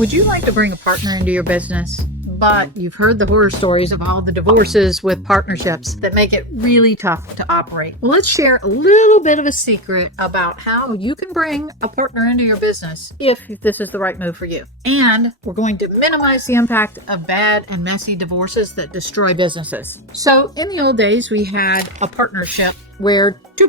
Would you like to bring a partner into your business? But you've heard the horror stories of all the divorces with partnerships that make it really tough to operate. Well, let's share a little bit of a secret about how you can bring a partner into your business if this is the right move for you. And we're going to minimize the impact of bad and messy divorces that destroy businesses. So in the old days, we had a partnership where two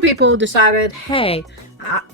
people decided, hey,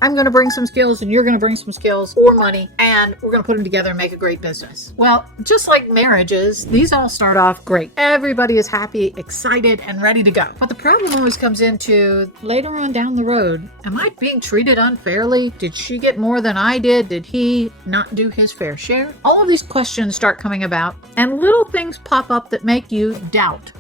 I'm going to bring some skills and you're going to bring some skills or money, and we're going to put them together and make a great business. Well, just like marriages, these all start off great. Everybody is happy, excited, and ready to go. But the problem always comes into later on down the road. Am I being treated unfairly? Did she get more than I did? Did he not do his fair share? All of these questions start coming about, and little things pop up that make you doubt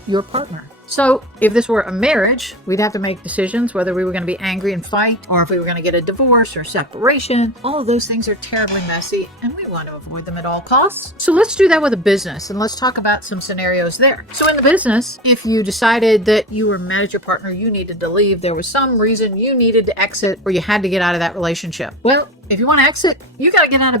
your partner. So if this were a marriage, we'd have to make decisions whether we were going to be angry and fight, or if we were going to get a divorce or separation. All of those things are terribly messy, and we want to avoid them at all costs. So let's do that with a business, and let's talk about some scenarios there. So in the business, if you decided that you were mad at your partner, you needed to leave, there was some reason you needed to exit or you had to get out of that relationship. Well, if you want to exit, you got to get out of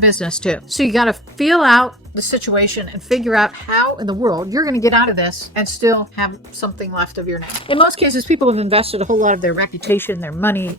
business too. So you got to feel out the situation and figure out how in the world you're going to get out of this and still have something left of your name. In most cases, people have invested a whole lot of their reputation, their money,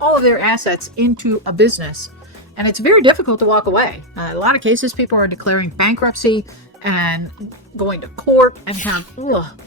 all of their assets into a business. And it's very difficult to walk away. A lot of cases, people are declaring bankruptcy and going to court and have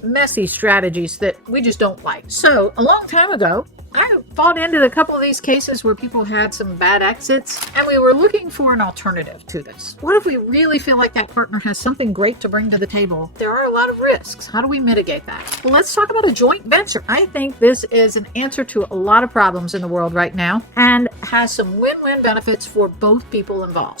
messy strategies that we just don't like. So a long time ago, I fought into a couple of these cases where people had some bad exits, and we were looking for an alternative to this. What if we really feel like that partner has something great to bring to the table? There are a lot of risks. How do we mitigate that? Well, let's talk about a joint venture. I think this is an answer to a lot of problems in the world right now and has some win-win benefits for both people involved.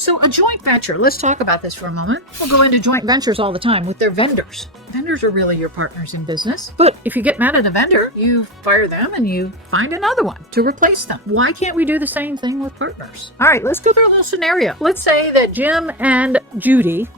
So a joint venture, let's talk about this for a moment. We'll go into joint ventures all the time with their vendors. Vendors are really your partners in business. But if you get mad at a vendor, you fire them and you find another one to replace them. Why can't we do the same thing with partners? All right, let's go through a little scenario. Let's say that Jim and Judy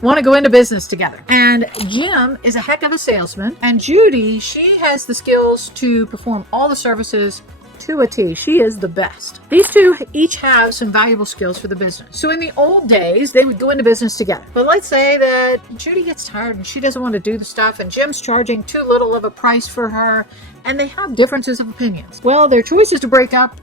want to go into business together. And Jim is a heck of a salesman. And Judy, she has the skills to perform all the services to a T. She is the best. These two each have some valuable skills for the business. So in the old days, they would go into business together. But let's say that Judy gets tired and she doesn't want to do the stuff, and Jim's charging too little of a price for her, and they have differences of opinions. Well, their choice is to break up,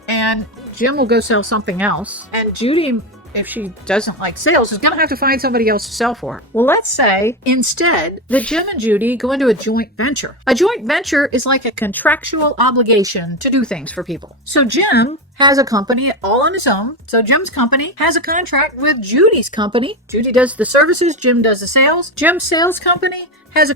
and Jim will go sell something else, and Judy, if she doesn't like sales, is going to have to find somebody else to sell for her. Well, let's say instead that Jim and Judy go into a joint venture. A joint venture is like a contractual obligation to do things for people. So Jim has a company all on his own. So Jim's company has a contract with Judy's company. Judy does the services, Jim does the sales. Jim's sales company has a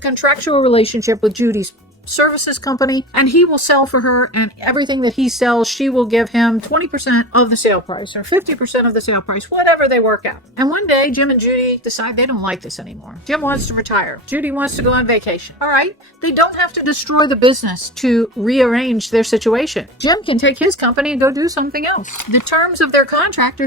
contractual relationship with Judy's services company, and he will sell for her, and everything that he sells, she will give him 20% of the sale price or 50% of the sale price, whatever they work out. And one day, Jim and Judy decide they don't like this anymore. Jim wants to retire. Judy wants to go on vacation. All right, they don't have to destroy the business to rearrange their situation. Jim can take his company and go do something else. The terms of their contract are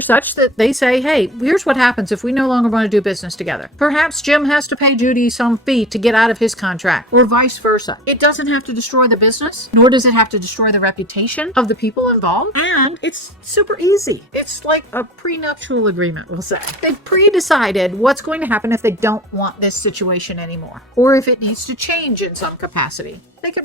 such that they say, hey, here's what happens if we no longer want to do business together. Perhaps Jim has to pay Judy some fee to get out of his contract, or vice versa. It doesn't have to destroy the business, nor does it have to destroy the reputation of the people involved, and it's super easy. It's like a prenuptial agreement, we'll say. They've pre-decided what's going to happen if they don't want this situation anymore, or if it needs to change in some capacity. They can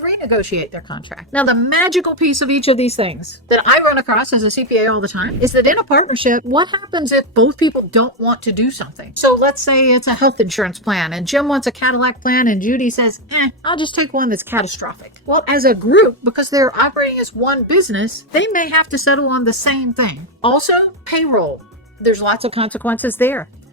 renegotiate their contract. Now, the magical piece of each of these things that I run across as a CPA all the time is that in a partnership, what happens if both people don't want to do something? So let's say it's a health insurance plan, and Jim wants a Cadillac plan, and Judy says, I'll just take one that's catastrophic. Well, as a group, because they're operating as one business, they may have to settle on the same thing. Also, payroll. There's lots of consequences there.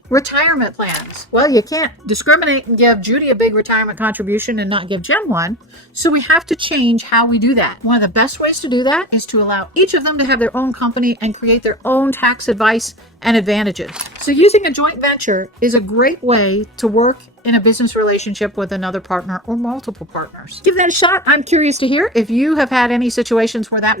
Retirement plans. Well, you can't discriminate and give Judy a big retirement contribution and not give Jim one. So we have to change how we do that. One of the best ways to do that is to allow each of them to have their own company and create their own tax advice and advantages. So using a joint venture is a great way to work in a business relationship with another partner or multiple partners. Give that a shot. I'm curious to hear if you have had any situations where that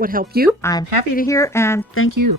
would help you. I'm happy to hear, and thank you.